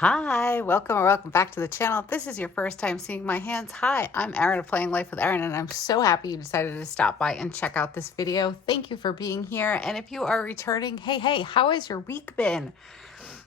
Hi, welcome or welcome back to the channel. If this is your first time seeing my hands, hi, I'm Erin of Playing Life with Erin, and I'm so happy you decided to stop by and check out this video. Thank you for being here. And if you are returning, hey, how has your week been?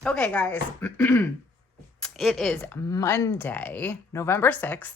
Okay, guys, it is Monday, November 6th.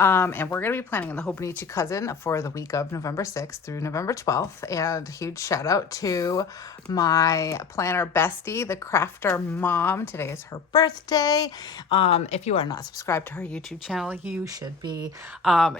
And we're going to be planning the Hobonichi Cousin for the week of November 6th through November 12th. And huge shout out to my planner bestie, the crafter mom. Today is her birthday. If you are not subscribed to her YouTube channel, you should be.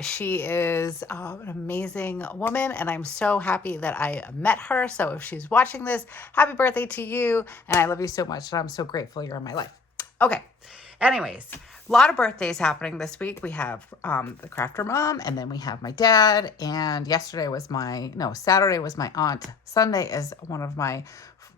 She is an amazing woman, and I'm so happy that I met her. So if she's watching this, happy birthday to you. And I love you so much, and I'm so grateful you're in my life. Okay. Anyways, a lot of birthdays happening this week. We have the crafter mom, and then we have my dad. And Saturday was my aunt. Sunday is one of my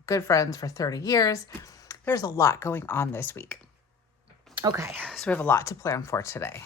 good friends for 30 years. There's a lot going on this week. Okay, so we have a lot to plan for today.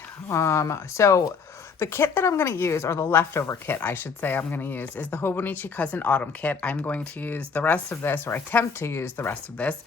So the kit that I'm going to use, or the leftover kit, I should say I'm going to use, is the Hobonichi Cousin Autumn Kit. I'm going to use the rest of this, or attempt to use the rest of this.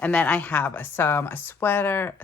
And then I have some sweater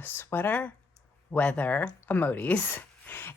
weather emojis.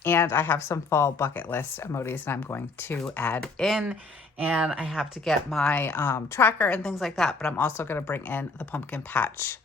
And I have some fall bucket list emojis that I'm going to add in. And I have to get my tracker and things like that. But I'm also going to bring in the pumpkin patch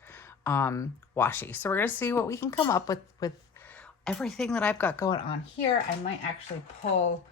washi. So we're going to see what we can come up with everything that I've got going on here. I might actually I'm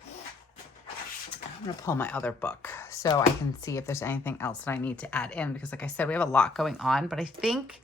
going to pull my other book so I can see if there's anything else that I need to add in, because like I said, we have a lot going on, but I think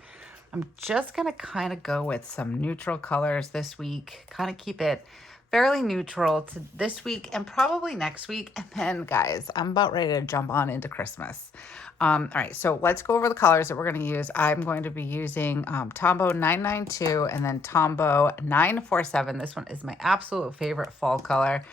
I'm just going to kind of go with some neutral colors this week, kind of keep it fairly neutral to this week and probably next week. And then guys, I'm about ready to jump on into Christmas. All right, so let's go over the colors that we're going to use. I'm going to be using Tombow 992 and then Tombow 947. This one is my absolute favorite fall color.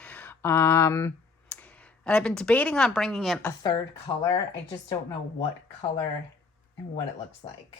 And I've been debating on bringing in a third color. I just don't know what color and what it looks like.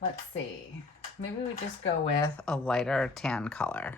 Let's see. Maybe we just go with a lighter tan color.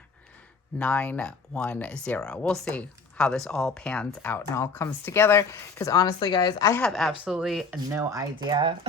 910. We'll see how this all pans out and all comes together. Because honestly, guys, I have absolutely no idea.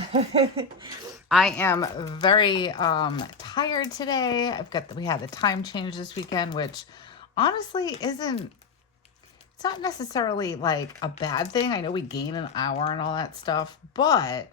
I am very tired today. We had the time change this weekend, which honestly it's not necessarily like a bad thing. I know we gain an hour and all that stuff, but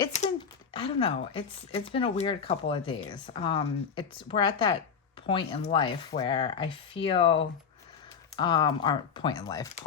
it's been, I don't know, it's been a weird couple of days. We're at that point in life where I feel, point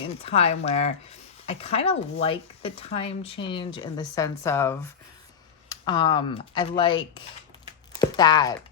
in time where I kind of like the time change in the sense of, I like that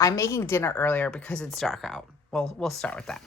I'm making dinner earlier because it's dark out. We'll start with that.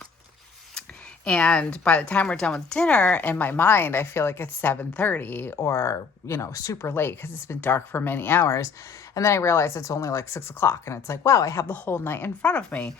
And by the time we're done with dinner, in my mind, I feel like it's 7:30 or, super late because it's been dark for many hours. And then I realize it's only like 6 o'clock and it's like, wow, I have the whole night in front of me.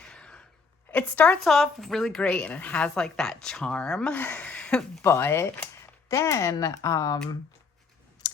It starts off really great and it has like that charm, but then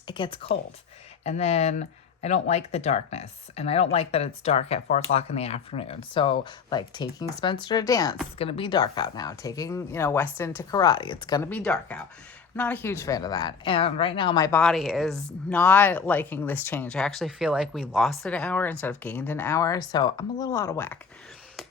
it gets cold. And then I don't like the darkness, and I don't like that it's dark at 4 o'clock in the afternoon. So like taking Spencer to dance, it's going to be dark out now. Taking, Weston to karate, it's going to be dark out. I'm not a huge fan of that. And right now my body is not liking this change. I actually feel like we lost an hour instead of gained an hour. So I'm a little out of whack.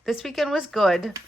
This weekend was good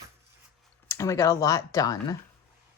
and we got a lot done,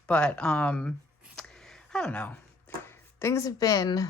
but I don't know. Things have been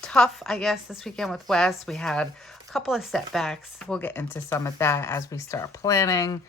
tough, I guess, this weekend with Wes. We had a couple of setbacks. We'll get into some of that as we start planning.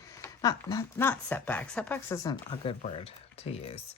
Not setbacks. Setbacks isn't a good word to use.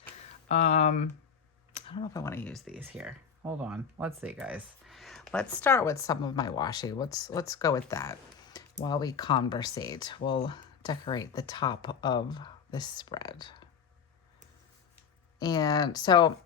I don't know if I want to use these here. Hold on. Let's see, guys. Let's start with some of my washi. Let's go with that while we conversate. We'll decorate the top of this spread. And so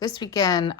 this weekend,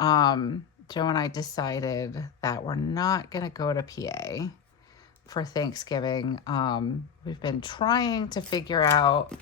Joe and I decided that we're not going to go to PA for Thanksgiving. We've been trying to figure out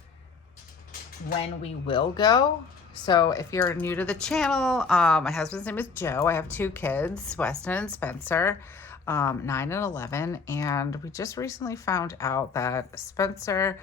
when we will go. So if you're new to the channel, my husband's name is Joe. I have 2 kids, Weston and Spencer, 9 and 11. And we just recently found out that Spencer,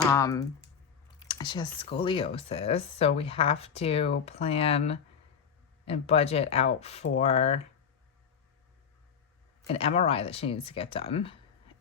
she has scoliosis. So we have to plan and budget out for an MRI that she needs to get done,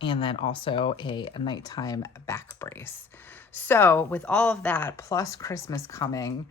and then also a nighttime back brace. So with all of that, plus Christmas coming,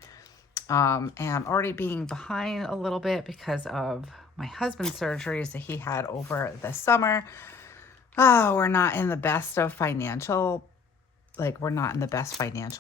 and already being behind a little bit because of my husband's surgeries that he had over the summer, we're not in the best financial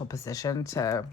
position to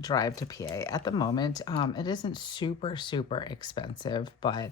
drive to PA at the moment. It isn't super, super expensive, but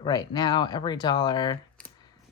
right now every dollar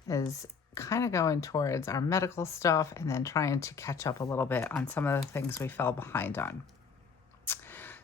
is kind of going towards our medical stuff and then trying to catch up a little bit on some of the things we fell behind on.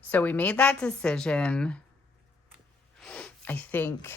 So we made that decision, I think,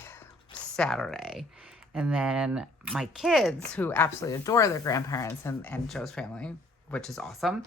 Saturday. And then my kids, who absolutely adore their grandparents and Joe's family, which is awesome,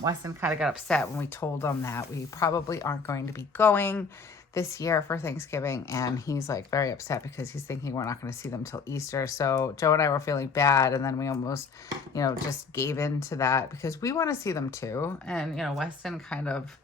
Weston kind of got upset when we told them that we probably aren't going to be going this year for Thanksgiving. And he's like very upset because he's thinking we're not going to see them till Easter. So Joe and I were feeling bad. And then we almost, just gave in to that because we want to see them too. And, Weston kind of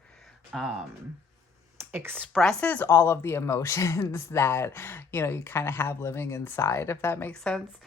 expresses all of the emotions that, you kind of have living inside, if that makes sense.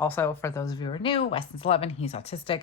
Also, for those of you who are new, Weston's 11, he's autistic.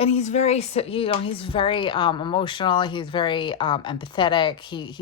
And he's very, he's very emotional. He's very empathetic. He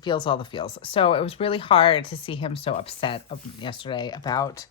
feels all the feels. So it was really hard to see him so upset yesterday about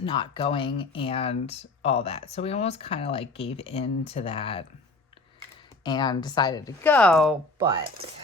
not going and all that. So we almost kind of like gave in to that and decided to go. But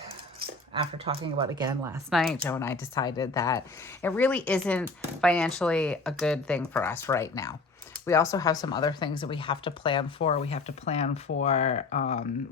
after talking about it again last night, Joe and I decided that it really isn't financially a good thing for us right now. We also have some other things that we have to plan for. We have to plan for,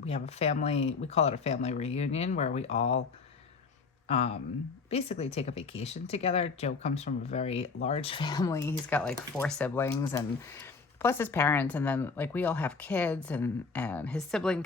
we have a family, we call it a family reunion, where we all basically take a vacation together. Joe comes from a very large family. He's got like 4 siblings and plus his parents. And then like we all have kids and his siblings'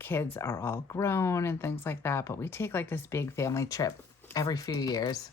kids are all grown and things like that. But we take like this big family trip every few years.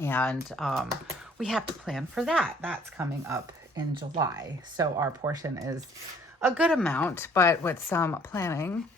And we have to plan for that. That's coming up in July. So our portion is a good amount, but with some planning,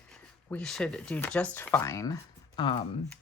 we should do just fine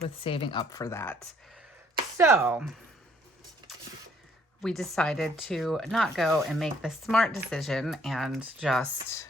with saving up for that. So we decided to not go and make the smart decision and just,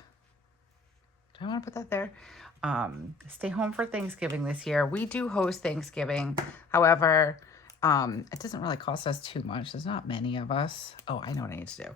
do I want to put that there? Stay home for Thanksgiving this year. We do host Thanksgiving. However, it doesn't really cost us too much. There's not many of us. Oh, I know what I need to do.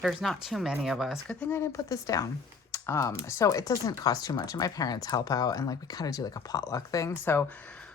There's not too many of us. Good thing I didn't put this down. So it doesn't cost too much. And my parents help out and like we kind of do like a potluck thing. So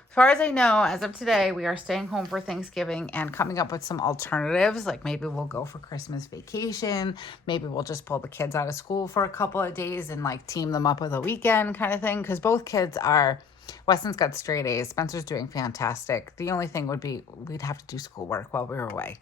as far as I know, as of today, we are staying home for Thanksgiving and coming up with some alternatives. Like maybe we'll go for Christmas vacation. Maybe we'll just pull the kids out of school for a couple of days and like team them up with a weekend kind of thing. Because both kids are, Weston's got straight A's. Spencer's doing fantastic. The only thing would be we'd have to do schoolwork while we were away.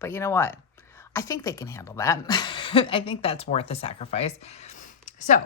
But you know what? I think they can handle that. I think that's worth the sacrifice. So,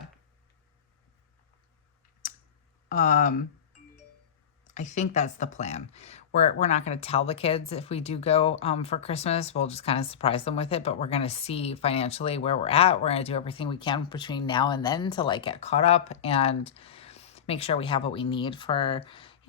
I think that's the plan. We're not going to tell the kids if we do go for Christmas. We'll just kind of surprise them with it, but we're going to see financially where we're at. We're going to do everything we can between now and then to like get caught up and make sure we have what we need for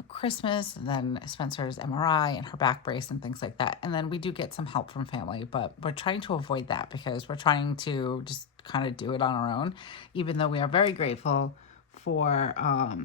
Christmas, and then Spencer's MRI and her back brace and things like that. And then we do get some help from family, but we're trying to avoid that because we're trying to just kind of do it on our own, even though we are very grateful for all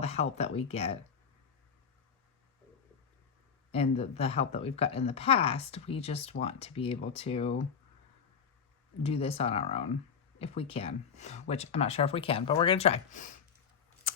the help that we get and the help that we've got in the past. We just want to be able to do this on our own if we can, which I'm not sure if we can, but we're going to try.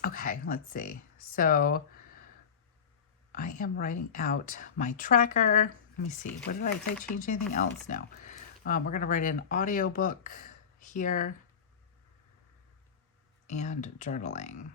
Okay, let's see. So I am writing out my tracker. Let me see. Did I change anything else? No. We're going to write in audiobook here and journaling.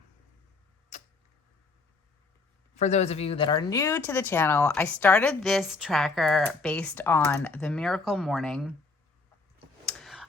For those of you that are new to the channel, I started this tracker based on The Miracle Morning.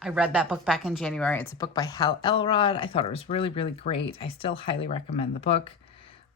I read that book back in January. It's a book by Hal Elrod. I thought it was really, really great. I still highly recommend the book.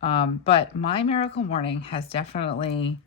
But My Miracle Morning has definitely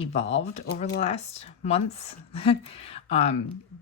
evolved over the last months.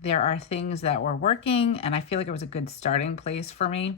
There are things that were working, and I feel like it was a good starting place for me.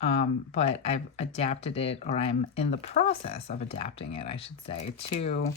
But I've adapted it, or I'm in the process of adapting it, I should say, to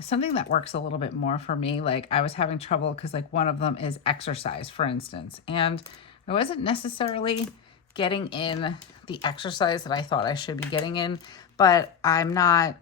something that works a little bit more for me. Like I was having trouble because like one of them is exercise, for instance, and I wasn't necessarily getting in the exercise that I thought I should be getting in, but I'm not,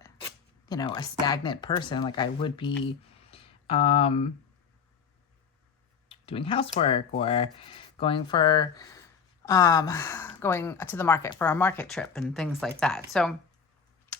you know, a stagnant person like I would be doing housework or going to the market for a market trip and things like that. So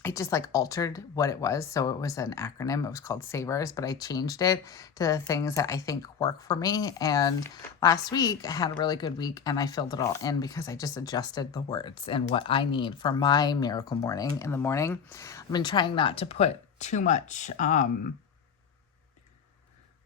I just like altered what it was. So it was an acronym. It was called SAVERS, but I changed it to the things that I think work for me. And last week I had a really good week and I filled it all in because I just adjusted the words and what I need for my miracle morning in the morning. I've been trying not to put too much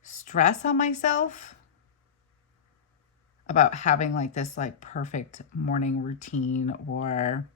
stress on myself about having like this like perfect morning routine, or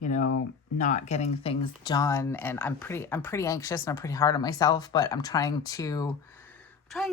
you know, not getting things done. And I'm pretty anxious and I'm pretty hard on myself, but I'm trying to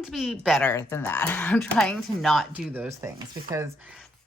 be better than that. I'm trying to not do those things because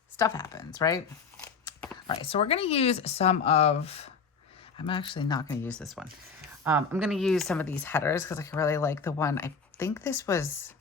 stuff happens, right? All right, so we're going to use some of, I'm actually not going to use this one. I'm going to use some of these headers because I really like the one, I think this was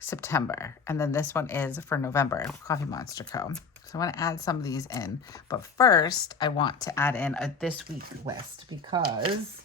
September, and then this one is for November, TheCoffeeMonsterzco. So I want to add some of these in, but first I want to add in a this week list because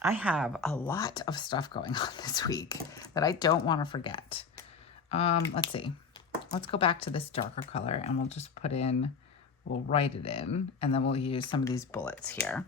I have a lot of stuff going on this week that I don't want to forget. Let's see. Let's go back to this darker color and we'll just we'll write it in, and then we'll use some of these bullets here.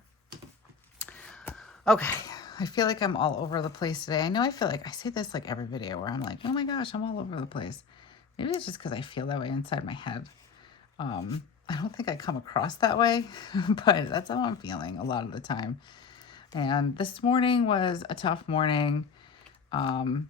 Okay. I feel like I'm all over the place today. I know I feel like I say this like every video where I'm like, oh my gosh, I'm all over the place. Maybe it's just because I feel that way inside my head. I don't think I come across that way, but that's how I'm feeling a lot of the time. And this morning was a tough morning. Weston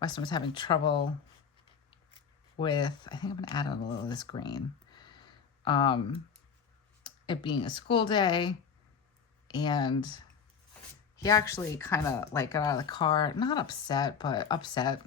was having trouble with, I think I'm going to add in a little of this green. It being a school day, and he actually kind of like got out of the car, not upset, but upset.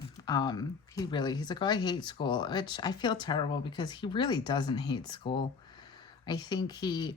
He's like, oh, I hate school, which I feel terrible because he really doesn't hate school. I think he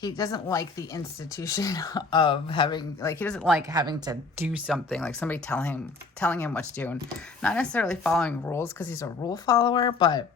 doesn't like the institution of having, like, he doesn't like having to do something, like somebody telling him what to do, and not necessarily following rules because he's a rule follower, but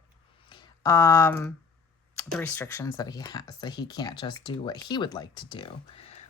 the restrictions that he has, that he can't just do what he would like to do,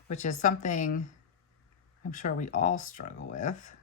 which is something I'm sure we all struggle with.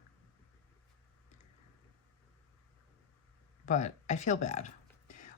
But I feel bad.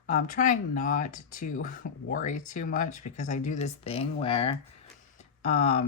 I'm trying not to worry too much because I do this thing where I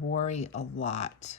worry a lot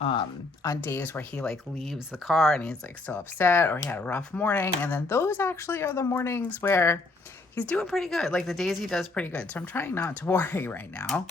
on days where he like leaves the car and he's like still upset, or he had a rough morning. And then those actually are the mornings where he's doing pretty good. Like the days he does pretty good. So I'm trying not to worry right now.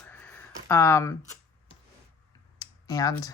And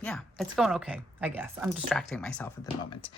yeah, it's going okay, I guess. I'm distracting myself at the moment.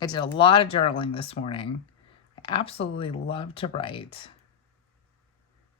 I did a lot of journaling this morning. I absolutely love to write.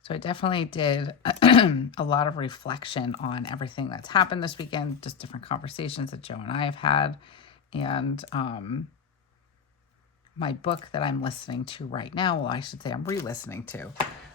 So I definitely did a lot of reflection on everything that's happened this weekend, just different conversations that Joe and I have had. And my book that I'm listening to right now, well, I should say I'm re-listening to.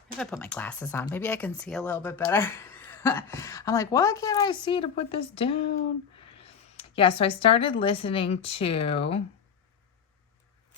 Maybe I put my glasses on. Maybe I can see a little bit better. I'm like, why can't I see to put this down? Yeah, so I started listening to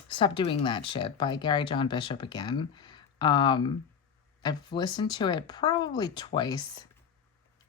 Stop Doing That Shit by Gary John Bishop again. I've listened to it probably twice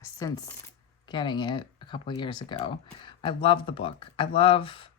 since getting it a couple of years ago. I love the book. I love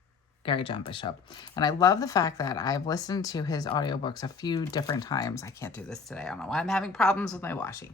Gary John Bishop. And I love the fact that I've listened to his audiobooks a few different times. I can't do this today. I don't know why I'm having problems with my washi.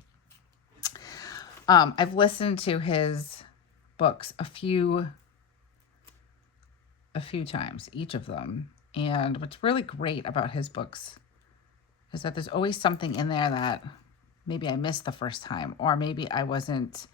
I've listened to his books a few times, each of them. And what's really great about his books is that there's always something in there that maybe I missed the first time, or maybe I wasn't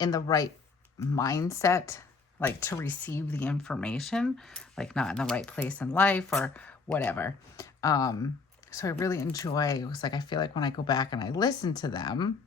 in the right mindset, like to receive the information, like not in the right place in life or whatever. So I really enjoy, it was like, I feel like when I go back and I listen to them,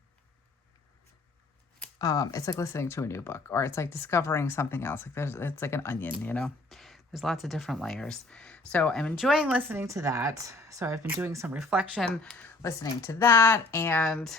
it's like listening to a new book, or it's like discovering something else. Like it's like an onion, you know, there's lots of different layers. So I'm enjoying listening to that. So I've been doing some reflection, listening to that, and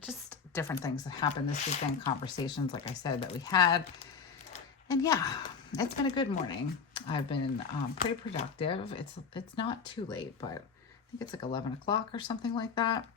just different things that happened this weekend, conversations, like I said, that we had. And yeah, it's been a good morning. I've been pretty productive. It's not too late, but I think it's like 11 o'clock or something like that.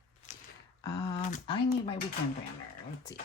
I need my weekend banner. Let's see.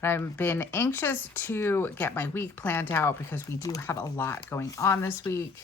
But I've been anxious to get my week planned out because we do have a lot going on this week.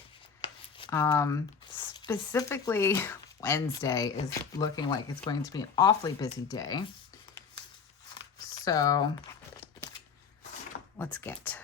Specifically, Wednesday is looking like it's going to be an awfully busy day. So let's get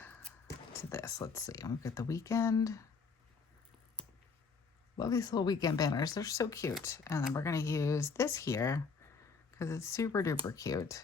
to this. Let's see. We'll get the weekend. Love these little weekend banners. They're so cute. And then we're going to use this here because it's super duper cute.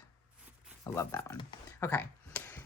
I love that one. Okay.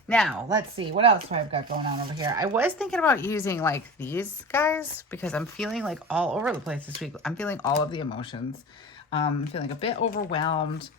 Now, let's see. What else do I've got going on over here? I was thinking about using like these guys because I'm feeling like all over the place this week. I'm feeling all of the emotions. I'm feeling a bit overwhelmed.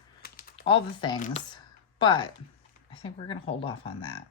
All the things. But I think we're going to hold off on that.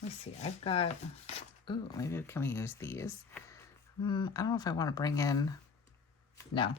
Let me see. I've got... Ooh, maybe can we use these? I don't know if I want to bring in... No.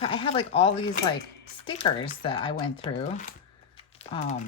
I have like all these like stickers that I went through. I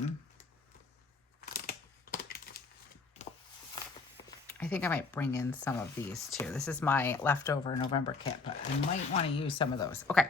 think I might bring in some of these too. This is my leftover November kit, but I might want to use some of those. Okay.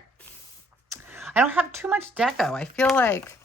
I don't have too much deco. I feel like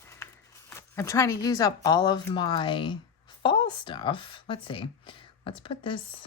I'm trying to use up all of my fall stuff. Let's see. Let's put this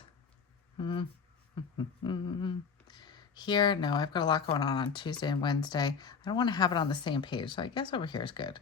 here. No, I've got a lot going on Tuesday and Wednesday. I don't want to have it on the same page, so I guess over here is good.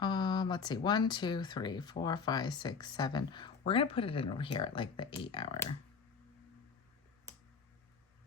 Let's see. 1, 2, 3, 4, 5, 6, 7. We're going to put it in over here at like the 8 hour.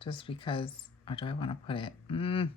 Just because, or do I want to put it? All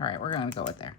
right, we're going to go with there.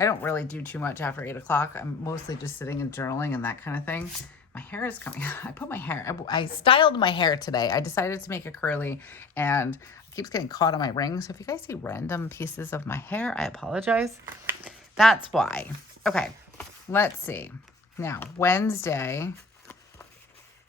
I don't really do too much after 8 o'clock. I'm mostly just sitting and journaling and that kind of thing. My hair is coming. I styled my hair today. I decided to make it curly and it keeps getting caught on my ring. So if you guys see random pieces of my hair, I apologize. That's why. Okay, let's see. Now, Wednesday,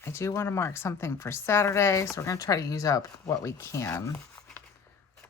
I do want to mark something for Saturday. So we're going to try to use up what we can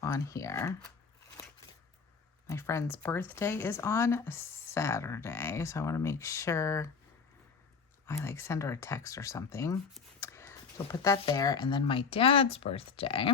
on here. My friend's birthday is on Saturday. So I want to make sure I like send her a text or something. So put that there. And then my dad's birthday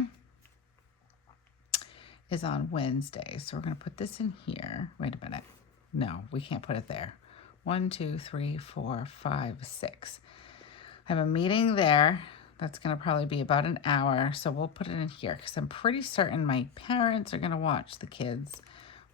is on Wednesday. So we're going to put this in here. Wait a minute. No, we can't put it there. 1, 2, 3, 4, 5, 6. I have a meeting there. That's going to probably be about an hour. So we'll put it in here because I'm pretty certain my parents are going to watch the kids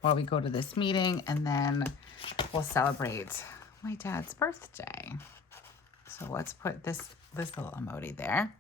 while we go to this meeting. And then we'll celebrate my dad's birthday. So let's put this little emoji there.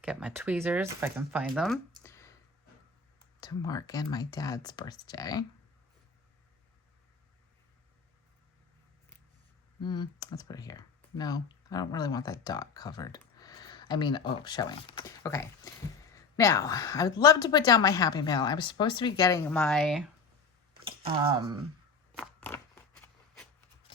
Get my tweezers if I can find them to mark in my dad's birthday. Let's put it here. No, I don't really want that dot covered. I mean, showing. Okay. Now, I would love to put down my Happy Mail. I was supposed to be getting my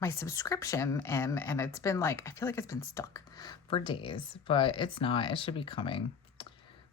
my subscription and it's been like, I feel like it's been stuck for days, but it's not. It should be coming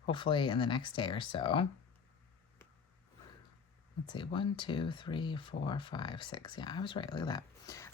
hopefully in the next day or so. Let's see, 1, 2, 3, 4, 5, 6. Yeah, I was right. Look at that.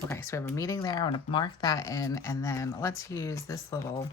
Okay, so we have a meeting there. I want to mark that in, and then let's use this little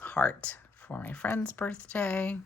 heart for my friend's birthday.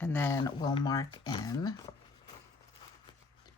And then we'll mark in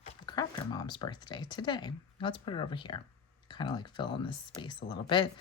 a Crafter Mom's birthday today. Let's put it over here. Kind of like fill in this space a little bit.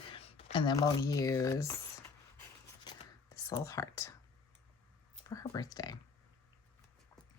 And then we'll use this little heart for her birthday.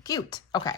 Cute. Okay.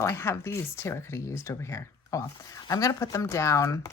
Oh, I have these too. I could have used over here. Oh, well, I'm going to put them down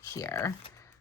here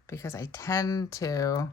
because I tend to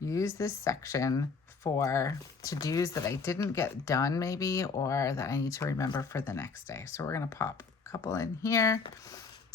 use this section for to-dos that I didn't get done maybe, or that I need to remember for the next day. So we're going to pop a couple in here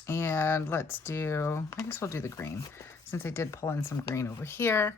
and let's do, I guess we'll do the green since I did pull in some green over here.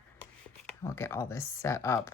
We'll get all this set up.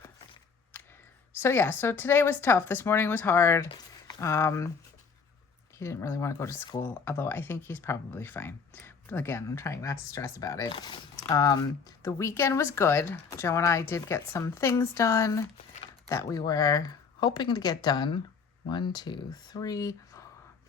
So yeah, so today was tough. This morning was hard. He didn't really want to go to school, although I think he's probably fine. But again, I'm trying not to stress about it. The weekend was good. Joe and I did get some things done that we were hoping to get done. 1, 2, 3,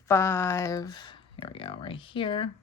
5. Here we go, right here.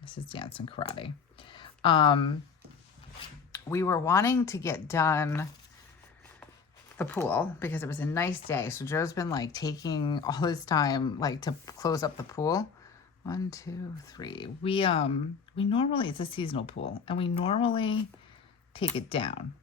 This is dance and karate. We were wanting to get done the pool because it was a nice day. So Joe's been like taking all his time like to close up the pool. 1, 2, 3. We normally, it's a seasonal pool, and we normally take it down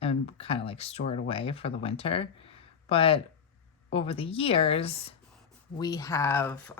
and kind of like store it away for the winter. But over the years, we have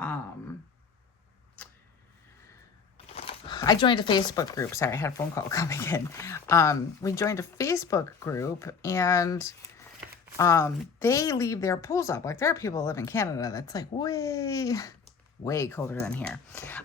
I joined a Facebook group. Sorry, I had a phone call coming in. We joined a Facebook group, and they leave their pools up. Like, there are people who live in Canada that's like way colder than here.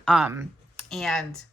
And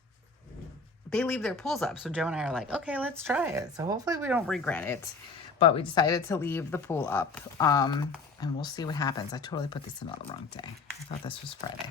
they leave their pools up. So Joe and I are like, okay, let's try it. So hopefully we don't regret it. But we decided to leave the pool up. And we'll see what happens. I totally put this in on the wrong day. I thought this was Friday.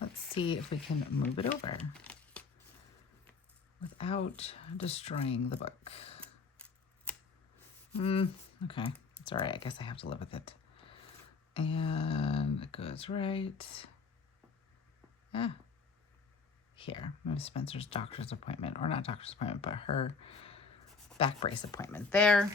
Let's see if we can move it over without destroying the book. Okay, it's all right. I guess I have to live with it. And it goes right here. Maybe Spencer's doctor's appointment, or not doctor's appointment, but her back brace appointment there.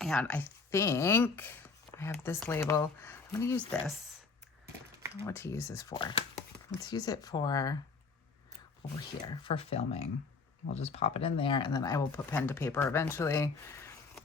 And I think I have this label. I'm going to use this. I don't know what to use this for. Let's use it for over here for filming. We'll just pop it in there, and then I will put pen to paper eventually.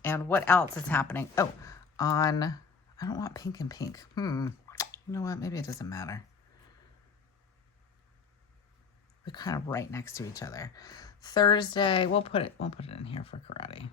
And what else is happening? Oh, I don't want pink and pink. You know what? Maybe it doesn't matter. They're kind of right next to each other. Thursday, we'll put it in here for karate.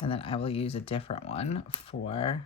And then I will use a different one for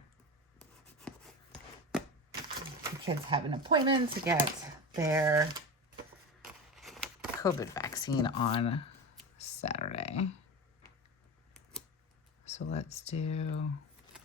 the kids have an appointment to get their COVID vaccine on Saturday. So let's do,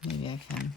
maybe I can,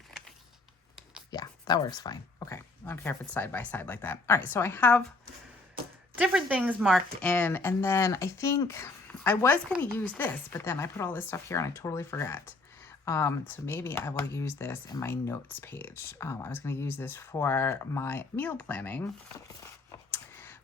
yeah, that works fine. Okay, I don't care if it's side by side like that. All right, so I have different things marked in, and then I think I was going to use this, but then I put all this stuff here and I totally forgot. So maybe I will use this in my notes page. I was going to use this for my meal planning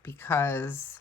because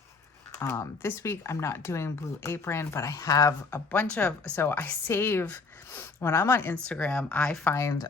this week I'm not doing Blue Apron, but I have a bunch of, so I save, when I'm on Instagram, I find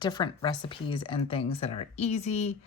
different recipes and things that are easy,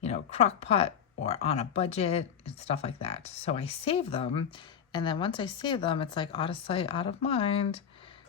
you know, crock pot or on a budget and stuff like that. So I save them, and then once I save them, it's like out of sight, out of mind,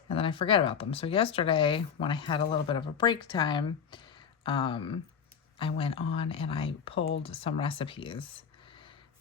and then I forget about them. So yesterday, when I had a little bit of a break time, I went on and I pulled some recipes,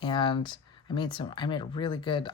and I made a really good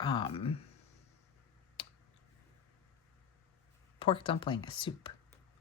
pork dumpling soup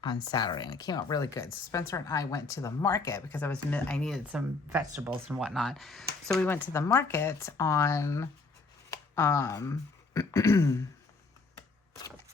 on Saturday, and it came out really good. So Spencer and I went to the market because I needed some vegetables and whatnot. So we went to the market on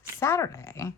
Saturday,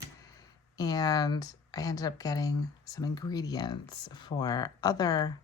and I ended up getting some ingredients for other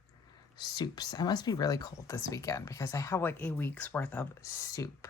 soups. I must be really cold this weekend because I have like a week's worth of soup.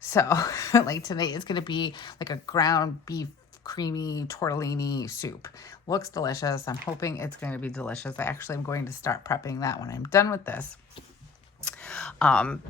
So like today is going to be like a ground beef creamy tortellini soup. Looks delicious. I'm hoping it's going to be delicious. I actually am going to start prepping that when I'm done with this. But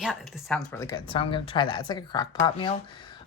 yeah, this sounds really good. So I'm going to try that. It's like a crock pot meal.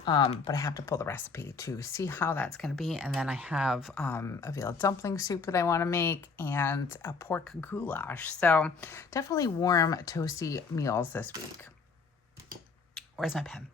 But I have to pull the recipe to see how that's going to be. And then I have a veal dumpling soup that I want to make and a pork goulash. So definitely warm, toasty meals this week. Where's my pen?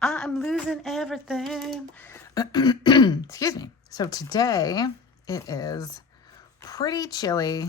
I'm losing everything. Excuse me. So today it is pretty chilly.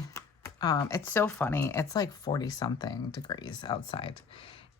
It's so funny. It's like 40 something degrees outside.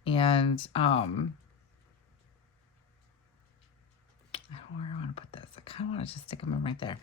And I don't where do I want to put this? I kind of want to just stick them in right there.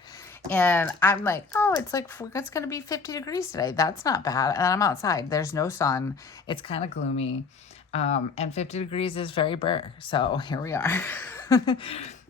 And I'm like, oh, it's going to be 50 degrees today. That's not bad. And I'm outside. There's no sun. It's kind of gloomy. And 50 degrees is very bare. So here we are.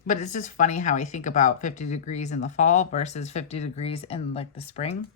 But it's just funny how I think about 50 degrees in the fall versus 50 degrees in like the spring.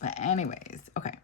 But anyways, okay.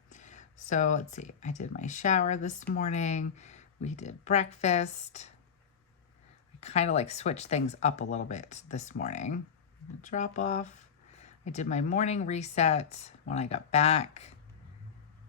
So let's see. I did my shower this morning. We did breakfast. I kind of like switched things up a little bit this morning. Drop off. I did my morning reset when I got back.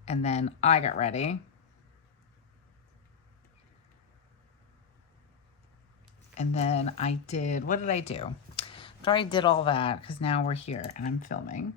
And then I got ready. And then I did, what did I do? After I did all that, because now we're here and I'm filming.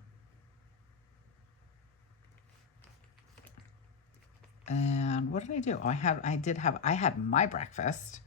And what did I do? Oh, I had my breakfast.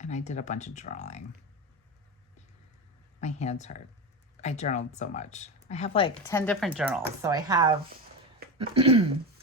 And I did a bunch of journaling. My hands hurt. I journaled so much. I have like 10 different journals. So I have,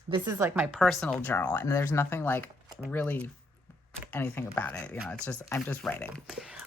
this is like my personal journal, and there's nothing like really anything about it. You know, it's just, I'm just writing.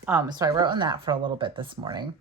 So I wrote on that for a little bit this morning,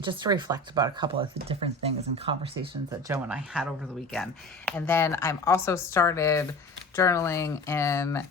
just to reflect about a couple of the different things and conversations that Joe and I had over the weekend. And then I'm also started journaling in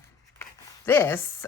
this,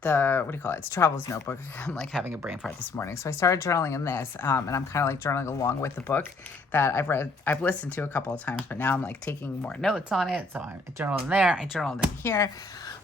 what do you call it? It's Traveler's Notebook. I'm like having a brain fart this morning. So I started journaling in this, and I'm kind of like journaling along with the book that I've listened to a couple of times, but now I'm like taking more notes on it. So I journaled in there. I journaled in here.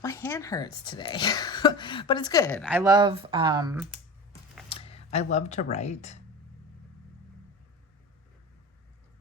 My hand hurts today, but it's good. I love to write.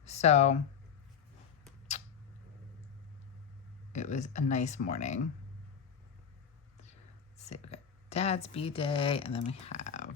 So it was a nice morning. Let's see, we got Dad's B-Day, and then we have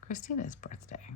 Christina's birthday.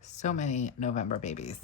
So many November babies.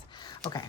Okay,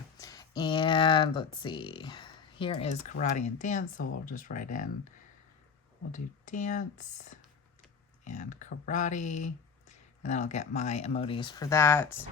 and let's see. Here is karate and dance, so we'll just write in. We'll do dance and karate, and then I'll get my emojis for that.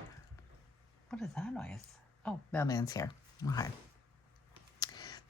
What is that noise? Oh, mailman's here. Okay.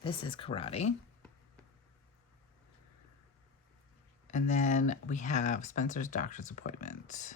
This is karate. And then we have Spencer's doctor's appointment.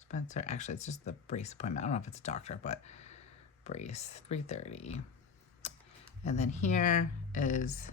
Spencer, actually, it's just the brace appointment. I don't know if it's a doctor, but brace, 3:30. And then here is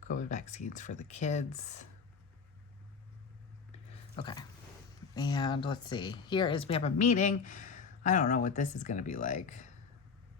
COVID vaccines for the kids. Okay. And let's see. Here is, we have a meeting. I don't know what this is going to be like.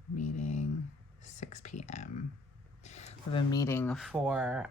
Meeting, 6 p.m. We have a meeting for,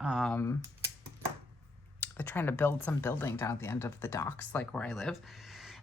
they're trying to build some building down at the end of the docks, like where I live.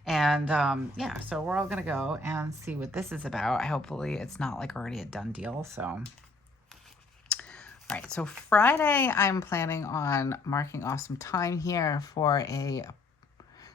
And yeah, so we're all going to go and see what this is about. Hopefully it's not like already a done deal. So, all right. So Friday, I'm planning on marking off some time here for a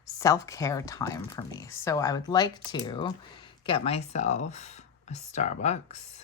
self-care time for me. So I would like to get myself a Starbucks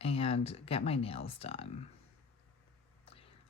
and get my nails done.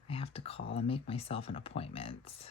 I have to call and make myself an appointment.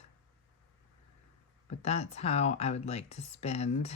But that's how I would like to spend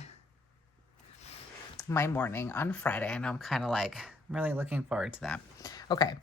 my morning on Friday. I know I'm kind of like, I'm really looking forward to that. Okay.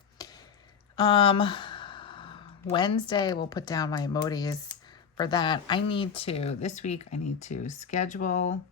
Wednesday, we'll put down my emojis for that. This week, I need to schedule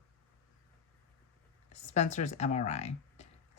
Spencer's MRI.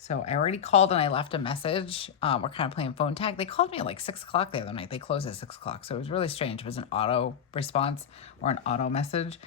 So I already called and I left a message. We're kind of playing phone tag. They called me at like 6 o'clock the other night. They closed at 6 o'clock. So it was really strange. It was an auto response or an auto message.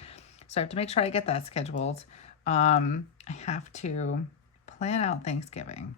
So I have to make sure I get that scheduled. I have to plan out Thanksgiving.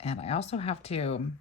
And I also have to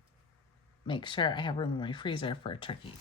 make sure I have room in my freezer for a turkey.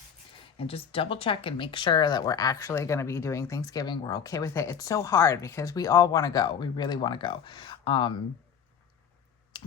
And just double check and make sure that we're actually going to be doing Thanksgiving. We're okay with it. It's so hard because we all want to go. We really want to go. But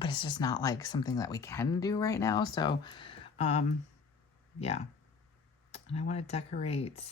it's just not like something that we can do right now. So, yeah. And I want to decorate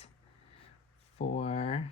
for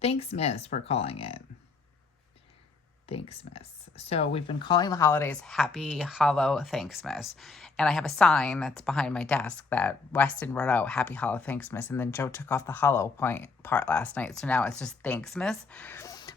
Thanksmas, we're calling it. Thanksmas. So we've been calling the holidays Happy Hollow Thanksmas. And I have a sign that's behind my desk that Weston wrote out Happy Hollow Thanksmas. And then Joe took off the hollow point part last night. So now it's just Thanksmas.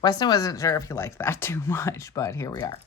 Weston wasn't sure if he liked that too much, but here we are.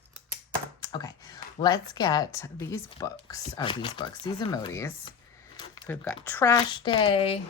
Okay, let's get these books. Oh, these emojis. We've got Trash Day.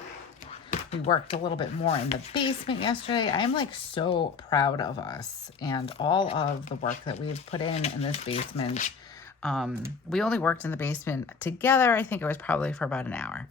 We worked a little bit more in the basement yesterday. I am like so proud of us and all of the work that we've put in this basement. We only worked in the basement together. I think it was probably for about an hour.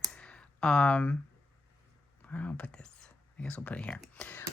Where do I put this? I guess we'll put it here.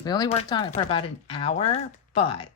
We only worked on it for about an hour, but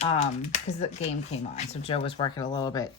because the game came on. So Joe was working a little bit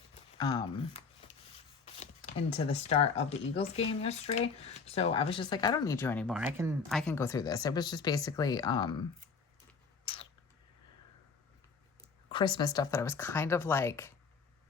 into the start of the Eagles game yesterday. So I was just like, I don't need you anymore. I can go through this. It was just basically Christmas stuff that I was kind of like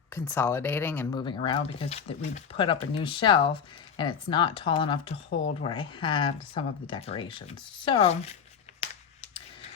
consolidating and moving around because we put up a new shelf and it's not tall enough to hold where I had some of the decorations. So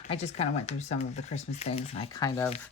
I just kind of went through some of the Christmas things and I kind of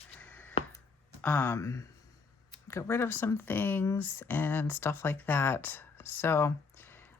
got rid of some things and stuff like that. So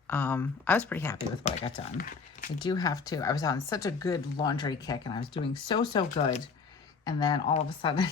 I was pretty happy with what I got done. I do have to, I was on such a good laundry kick and I was doing so good. And then all of a sudden,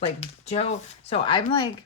like Joe, so I'm like,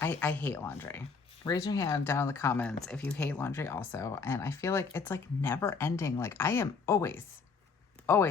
I hate laundry. Raise your hand down in the comments if you hate laundry also. And I feel like it's like never ending. Like I am always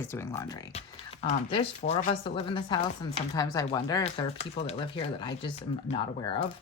doing laundry. There's 4 of us that live in this house, and sometimes I wonder if there are people that live here that I just am not aware of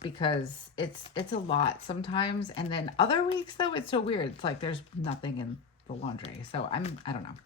because it's a lot sometimes. And then other weeks though, it's so weird. It's like there's nothing in the laundry. So I don't know.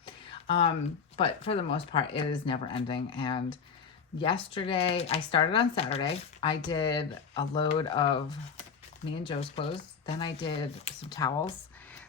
But for the most part, it is never ending. And yesterday, I started on Saturday. I did a load of me and Joe's clothes. Then I did some towels.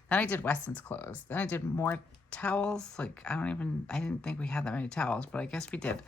Then I did Weston's clothes. Then I did more towels. Like, I didn't think we had that many towels, but I guess we did.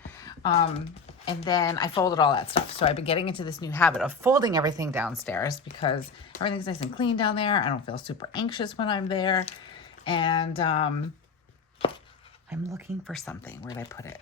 And then I folded all that stuff. So I've been getting into this new habit of folding everything downstairs because everything's nice and clean down there. I don't feel super anxious when I'm there. And I'm looking for something. Where'd I put it?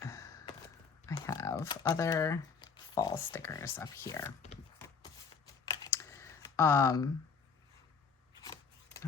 I have other fall stickers up here. I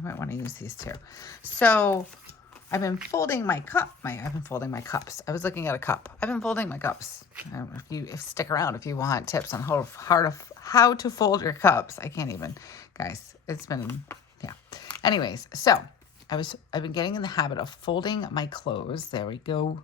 might want to use these too. So I've been folding my cups. I was looking at a cup. I've been folding my cups. Stick around if you want tips on how to fold your cups. I can't even, guys. It's been, yeah. Anyways, so I've been getting in the habit of folding my clothes. There we go.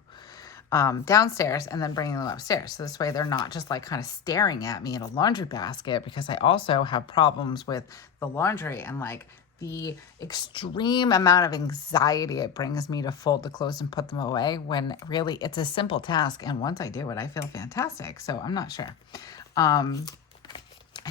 Downstairs and then bringing them upstairs. So this way they're not just like kind of staring at me in a laundry basket, because I also have problems with the laundry and like the extreme amount of anxiety it brings me to fold the clothes and put them away when really it's a simple task. And once I do it, I feel fantastic. So I'm not sure. I'm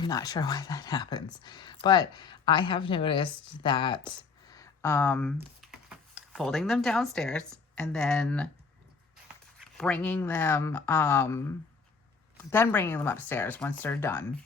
not sure why that happens, but I have noticed that folding them downstairs and then bringing them upstairs once they're done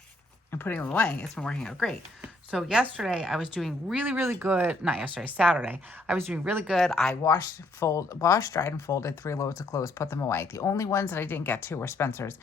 and putting them away, it's been working out great. So yesterday I was doing really good. Not yesterday, Saturday. I was doing really good. I washed, dried, and folded 3 loads of clothes, put them away. The only ones that I didn't get to were Spencer's,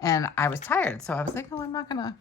and I was tired. So I was like, oh, I'm not gonna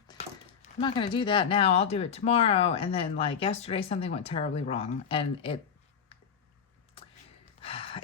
do that now. I'll do it tomorrow. And then like yesterday, something went terribly wrong, and it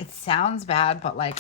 sounds bad, but like,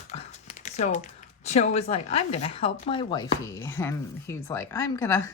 so Joe was like, I'm gonna help my wifey, and he's like, I'm gonna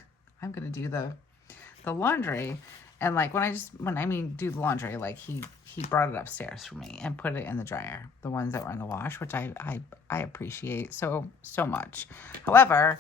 do the laundry. And like when I mean do the laundry, like he brought it upstairs for me and put it in the dryer, the ones that were in the wash, which I appreciate so much. However,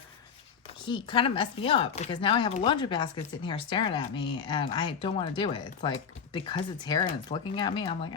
he kind of messed me up because now I have a laundry basket sitting here staring at me, and I don't want to do it. It's like, because it's here and it's looking at me, I'm like,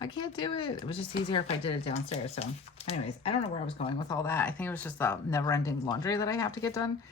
I can't do it. It was just easier if I did it downstairs. So anyways, I don't know where I was going with all that. I think it was just the never-ending laundry that I have to get done.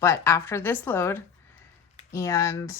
But after this load and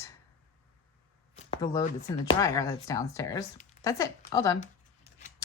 the load that's in the dryer that's downstairs, that's it, all done.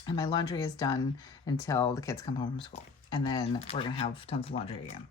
And my laundry is done until the kids come home from school. And then we're going to have tons of laundry again.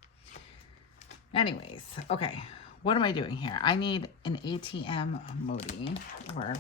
Anyways, okay, what am I doing here? I need an ATM emoji or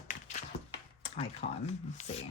icon. Let's see.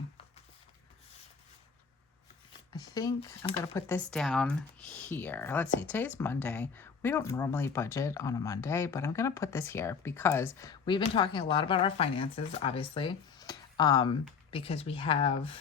I think I'm going to put this down here. Let's see, today's Monday. We don't normally budget on a Monday, but I'm going to put this here because we've been talking a lot about our finances, obviously, because we have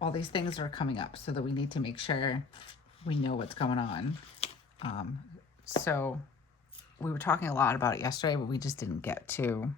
all these things that are coming up so that we need to make sure we know what's going on. So we were talking a lot about it yesterday, but we just didn't get to,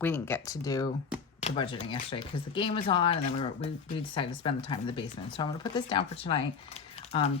do the budgeting yesterday because the game was on, and then we decided to spend the time in the basement. So I'm going to put this down for tonight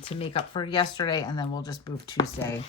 to make up for yesterday, and then we'll just move Tuesday.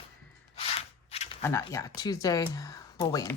Tuesday. We'll wait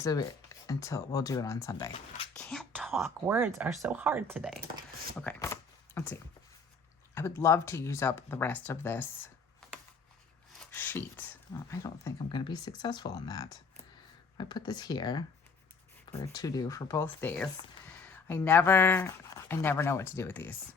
until we'll do it on Sunday. Can't talk. Words are so hard today. Okay, let's see. I would love to use up the rest of this sheet. Well, I don't think I'm going to be successful in that. If I put this here for a to-do for both days, I never know what to do with these.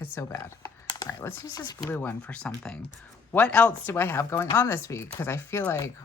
It's so bad. All right, let's use this blue one for something. What else do I have going on this week? Because I feel like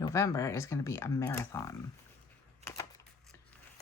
November is going to be a marathon.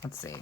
Let's see.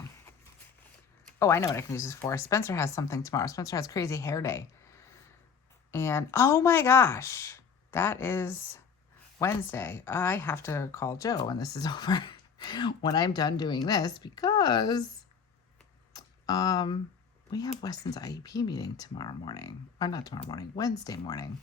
Oh, I know what I can use this for. Spencer has something tomorrow. Spencer has crazy hair day. And oh my gosh, that is Wednesday. I have to call Joe when this is over. When I'm done doing this, because we have Weston's IEP meeting tomorrow morning. Or not tomorrow morning, Wednesday morning.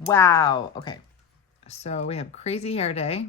Wow. Okay. So we have crazy hair day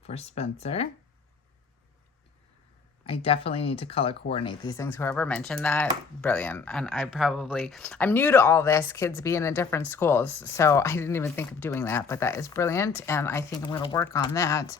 for Spencer. I definitely need to color coordinate these things. Whoever mentioned that, brilliant. And I'm new to all this, kids being in different schools. So I didn't even think of doing that, but that is brilliant. And I think I'm going to work on that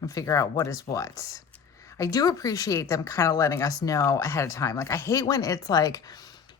and figure out what is what. I do appreciate them kind of letting us know ahead of time. Like, I hate when it's like,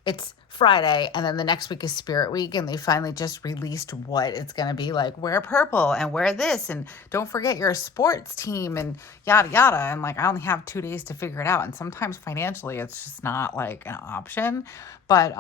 it's Friday and then the next week is Spirit Week and they finally just released what it's going to be like. Wear purple and wear this and don't forget your sports team and yada yada. And like, I only have 2 days to figure it out. And sometimes financially it's just not like an option. But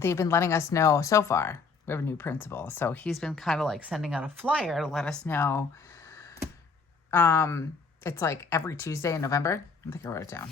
they've been letting us know so far. We have a new principal. So he's been kind of like sending out a flyer to let us know. It's like every Tuesday in November. I think I wrote it down.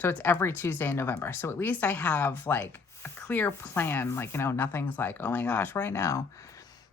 So it's every Tuesday in November. So at least I have like a clear plan. Like, nothing's like, oh my gosh, right now.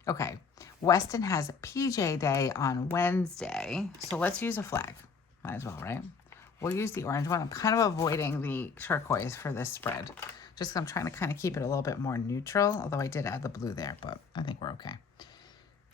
Okay. Weston has PJ day on Wednesday. So let's use a flag. Might as well, right? We'll use the orange one. I'm kind of avoiding the turquoise for this spread. Just 'cause I'm trying to kind of keep it a little bit more neutral. Although I did add the blue there, but I think we're okay.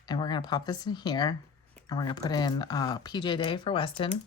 And we're going to pop this in here. And we're going to put in PJ day for Weston.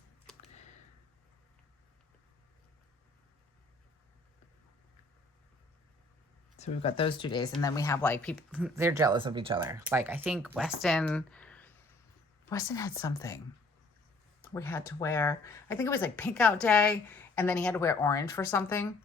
So we've got those 2 days. And then we have like people, they're jealous of each other. Like, I think Weston had something. We had to wear, I think it was like pink out day. And then he had to wear orange for something.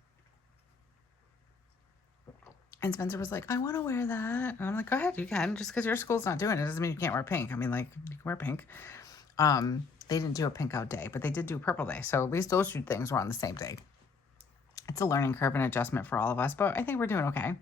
And Spencer was like, I want to wear that. And I'm like, go ahead, you can. Just because your school's not doing it doesn't mean you can't wear pink. I mean, like, you can wear pink. They didn't do a pink out day, but they did do purple day. So at least those 2 things were on the same day. It's a learning curve and adjustment for all of us, but I think we're doing okay. All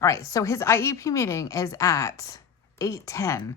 right, so his IEP meeting is at 8:10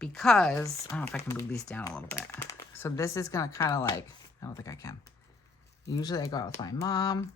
because, I don't know if I can move these down a little bit. So this is going to kind of like, I don't think I can. Usually I go out with my mom.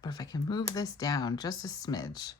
But if I can move this down just a smidge,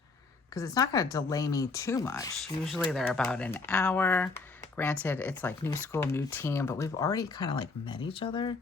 because it's not going to delay me too much. Usually they're about an hour. Granted, it's like new school, new team, but we've already kind of like met each other.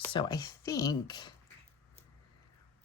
So I think,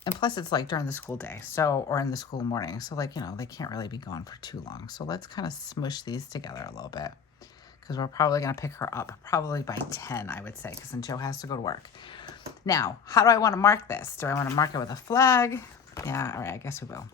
and plus it's like during the school day, so, or in the school morning. So like, they can't really be gone for too long. So let's kind of smush these together a little bit because we're probably going to pick her up probably by 10, I would say, because then Joe has to go to work. Now, how do I want to mark this? Do I want to mark it with a flag? Yeah, all right, I guess we will.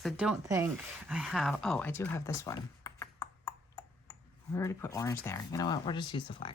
So I don't think I have, oh, I do have this one. We already put orange there. You know what? We'll just use the flag.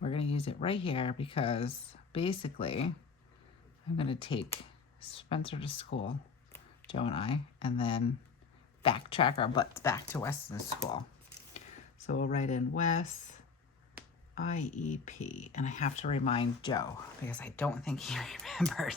We're going to use it right here because basically I'm going to take Spencer to school, Joe and I, and then backtrack our butts back to Weston's school. So we'll write in Wes IEP, and I have to remind Joe because I don't think he remembered.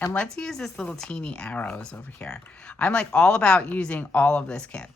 And let's use this little teeny arrows over here. I'm like all about using all of this kit.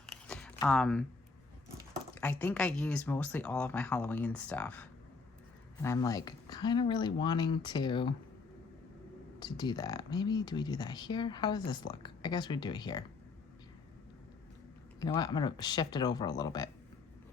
I think I used mostly all of my Halloween stuff. And I'm like kind of really wanting to do that. Maybe, do we do that here? How does this look? I guess we do it here. You know what? I'm going to shift it over a little bit.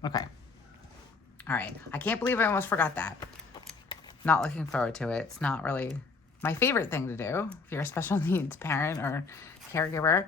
Okay. All right. I can't believe I almost forgot that. Not looking forward to it. It's not really my favorite thing to do. If you're a special needs parent or caregiver,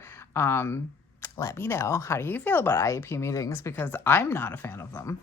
let me know. How do you feel about IEP meetings? Because I'm not a fan of them.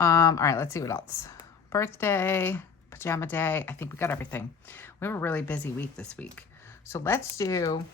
All right, let's see what else. Birthday, pajama day. I think we got everything. We have a really busy week this week. So let's do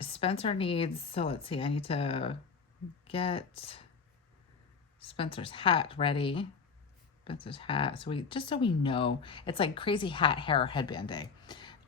Spencer needs, so let's see, I need to get Spencer's hat ready. Spencer's hat. So we know, it's like crazy hat, hair, headband day.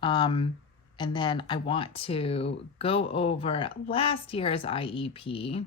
And then I want to go over last year's IEP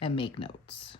and make notes.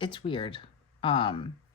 It's weird.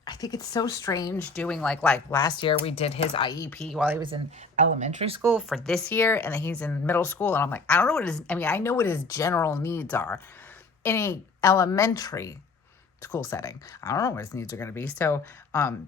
I think it's so strange doing like last year we did his IEP while he was in elementary school for this year, and then he's in middle school, and I'm like, I don't know what his, I mean, I know what his general needs are in a elementary school setting. I don't know what his needs are going to be. So I'm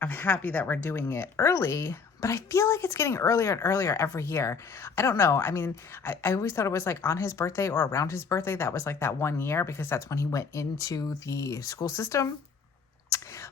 happy that we're doing it early, but I feel like it's getting earlier and earlier every year. I don't know. I mean, I always thought it was like on his birthday or around his birthday. That was like that 1 year because that's when he went into the school system.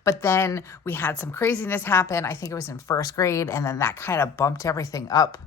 But then we had some craziness happen. I think it was in first grade, and then that kind of bumped everything up,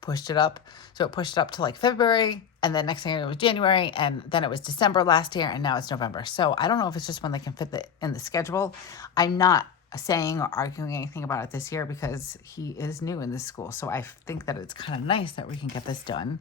pushed it up. So it pushed it up to like February, and then next thing it was January, and then it was December last year, and now it's November. So I don't know if it's just when they can fit it in the schedule. I'm not saying or arguing anything about it this year because he is new in this school. So I think that it's kind of nice that we can get this done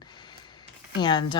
and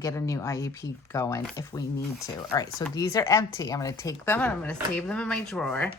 get a new IEP going if we need to. All right, so these are empty. I'm gonna take them and I'm gonna save them in my drawer.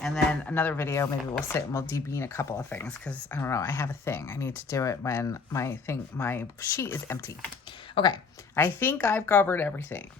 And then another video, maybe we'll sit and we'll debean a couple of things because I don't know, I have a thing. I need to do it when my sheet is empty. Okay, I think I've covered everything.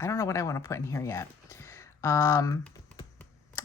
I don't know what I want to put in here yet. I'm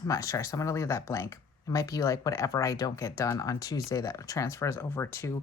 not sure, so I'm gonna leave that blank. It might be like whatever I don't get done on Tuesday that transfers over to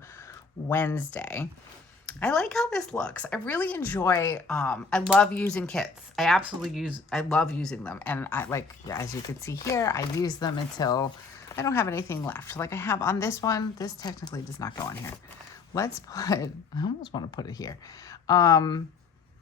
Wednesday. I like how this looks. I really enjoy, I love using kits. I love using them. And I like, yeah, as you can see here, I use them until I don't have anything left. Like I have on this one, this technically does not go on here. Let's put, I almost want to put it here.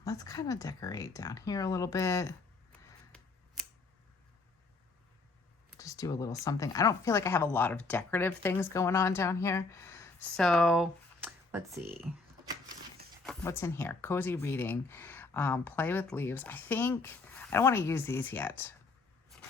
Let's kind of decorate down here a little bit. Just do a little something. I don't feel like I have a lot of decorative things going on down here. So let's see. What's in here? Cozy reading, play with leaves. I think, I don't want to use these yet.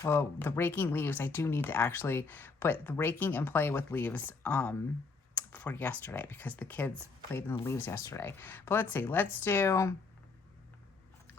Well, the raking leaves, I do need to actually put the raking and play with leaves for yesterday because the kids played in the leaves yesterday. But let's see, let's do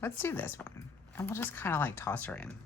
this one. And we'll just kind of like toss her in.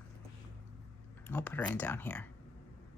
We'll put her in down here.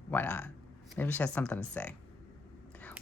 Why not? Maybe she has something to say.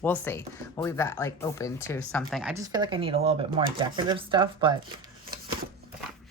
We'll see. We'll leave that like open to something. I just feel like I need a little bit more decorative stuff, but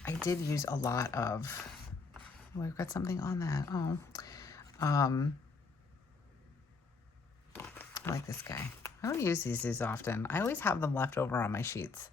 I did use a lot of, oh, I've got something on that. Oh, I like this guy. I don't use these as often. I always have them left over on my sheets.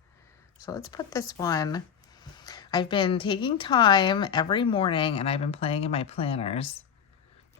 So let's put this one. I've been taking time every morning and I've been playing in my planners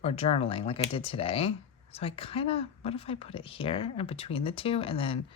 or journaling like I did today. So I kind of, what if I put it here in between the two, and then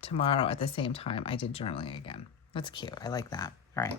tomorrow at the same time I did journaling again. That's cute. I like that. All right.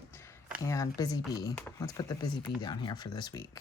And busy bee. Let's put the busy bee down here for this week.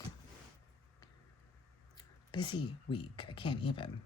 Busy week. I can't even.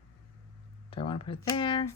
Do I want to put it there?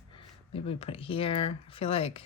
Maybe we put it here. I feel like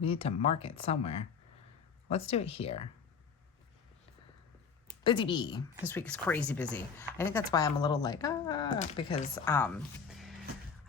we need to mark it somewhere. Let's do it here. Busy bee. This week is crazy busy. I think that's why I'm a little like, because I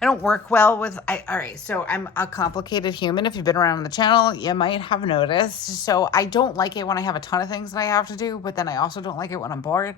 don't work well with, all right, so I'm a complicated human. If you've been around the channel, you might have noticed. So I don't like it when I have a ton of things that I have to do, but then I also don't like it when I'm bored.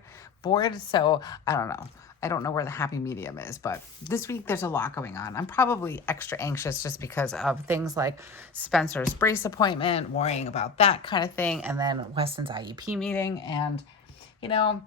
So I don't know. I don't know where the happy medium is, but this week there's a lot going on. I'm probably extra anxious just because of things like Spencer's brace appointment, worrying about that kind of thing, and then Weston's IEP meeting, and you know,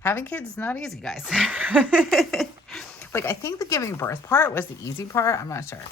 having kids is not easy, guys. Like, I think the giving birth part was the easy part. I'm not sure.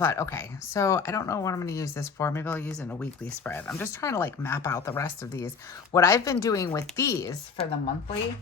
But okay, so I don't know what I'm going to use this for. Maybe I'll use it in a weekly spread. I'm just trying to like map out the rest of these. What I've been doing with these for the monthly,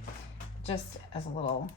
just as a little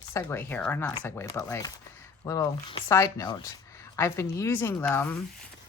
segue here, or not segue, but like a little side note, I've been using them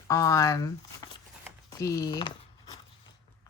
on the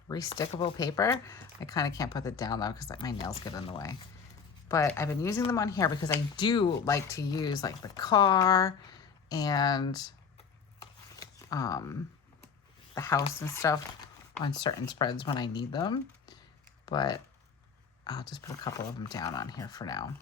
restickable paper. I kind of can't put it down though because my nails get in the way. But I've been using them on here because I do like to use like the car and the house and stuff on certain spreads when I need them. But I'll just put a couple of them down on here for now.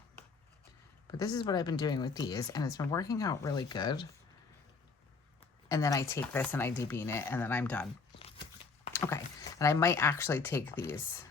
But this is what I've been doing with these, and it's been working out really good. And then I take this and I debean it, and then I'm done. Okay, and I might actually take these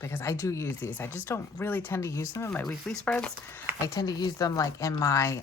because I do use these. I just don't really tend to use them in my weekly spreads. I tend to use them like in my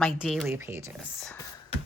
my daily pages.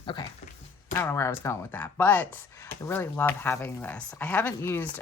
Okay, I don't know where I was going with that, but I really love having this. I haven't used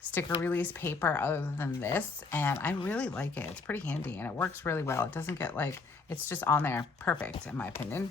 sticker release paper other than this, and I really like it. It's pretty handy and it works really well. It doesn't get like, it's just on there perfect in my opinion.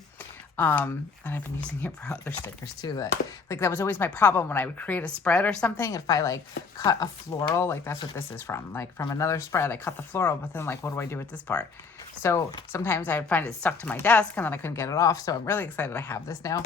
And I've been using it for other stickers too. That was always my problem when I would create a spread or something. If I like cut a floral, like that's what this is from. Like from another spread, I cut the floral, but then like, what do I do with this part? So sometimes I would find it stuck to my desk and then I couldn't get it off. So I'm really excited I have this now.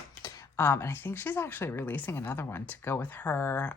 And I think she's actually releasing another one to go with her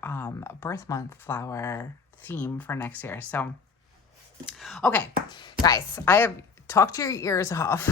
birth month flower theme for next year. So, okay, guys, I have talked your ears off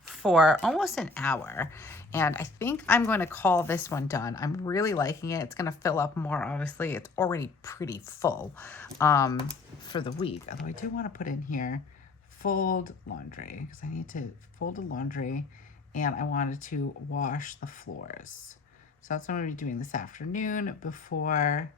for almost an hour. And I think I'm going to call this one done. I'm really liking it. It's going to fill up more, obviously. It's already pretty full for the week. Although I do want to put in here fold laundry because I need to fold the laundry and I wanted to wash the floors. So that's what I'm going to be doing this afternoon before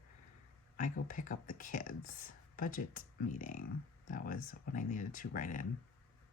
I go pick up the kids. Budget meeting. That was what I needed to write in.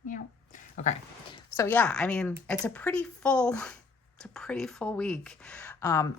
Yeah. Okay. So yeah, I mean, it's a pretty full week.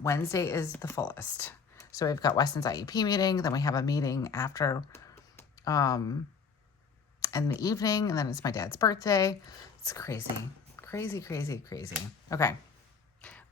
Wednesday is the fullest. So we've got Weston's IEP meeting, then we have a meeting after in the evening, and then it's my dad's birthday. It's crazy. Crazy, crazy, crazy. Okay.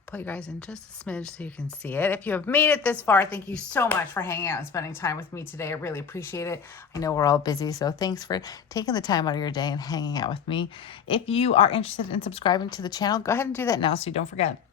Pull you guys in just a smidge so you can see it. If you have made it this far, thank you so much for hanging out and spending time with me today. I really appreciate it. I know we're all busy, so thanks for taking the time out of your day and hanging out with me. If you are interested in subscribing to the channel, go ahead and do that now so you don't forget.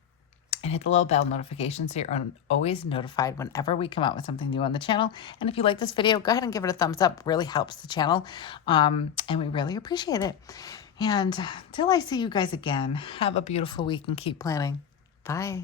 And hit the little bell notification so you're always notified whenever we come out with something new on the channel. And if you like this video, go ahead and give it a thumbs up. It really helps the channel. And we really appreciate it. And till I see you guys again, have a beautiful week and keep planning. Bye.